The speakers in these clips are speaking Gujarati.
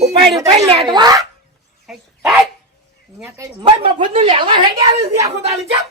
ઉપાડ લેટવા હે ભાઈ મફતનું લેવા હે કે આવે છે આખો દાડી જમ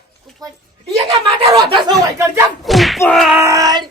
એના માટે રોધા છો હોય કર જમ ઉપર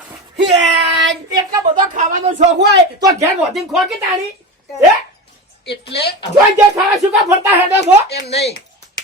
એટલા બધો ખાવાનો શોખ હોય તો ઘેર વધીને ખો કે તાણી હે એટલે જોઈ જે ખાવા શું કા ફરતા હેડે છો એમ નહીં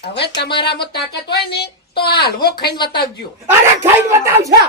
હવે તમારામાં તાકાત હોય ને તો આ હલવો ખાઈને બતાવજો અરે ખાઈને બતાવશે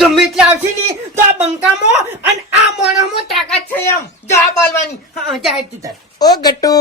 ગમે તે આવશે ને તો આ બંકામાં અને આ મોણામાં તાકાત છે એમ જવાબ આલવાની હા જાય તું તાર ઓ ગટ્ટુ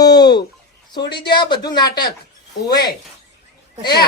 છોડી દે આ બધું નાટક ઓએ એ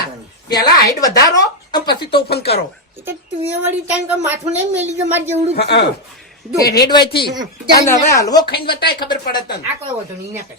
પેલા હાઈટ વધારો અને પછી તોફાન કરો એ તો તું એ વળી કાંઈ કે માથું નહીં મેલી ગયો મારે જેવડું રેડવાથી હવે હલવો ખાઈને બતાય ખબર પડે તને આ કોઈ વધુ નહીં ના કરે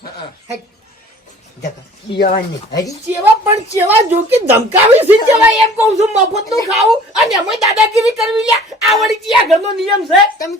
દિયાવાની હજી ચેવા પણ ચેવા જો કે ધમકાવી છે ચેવા એમ કહું છું મફત નું ખાવું અને એમાં દાદાગીરી કરવી લ્યા આ વળી ચિયા ઘરનો નિયમ છે તમે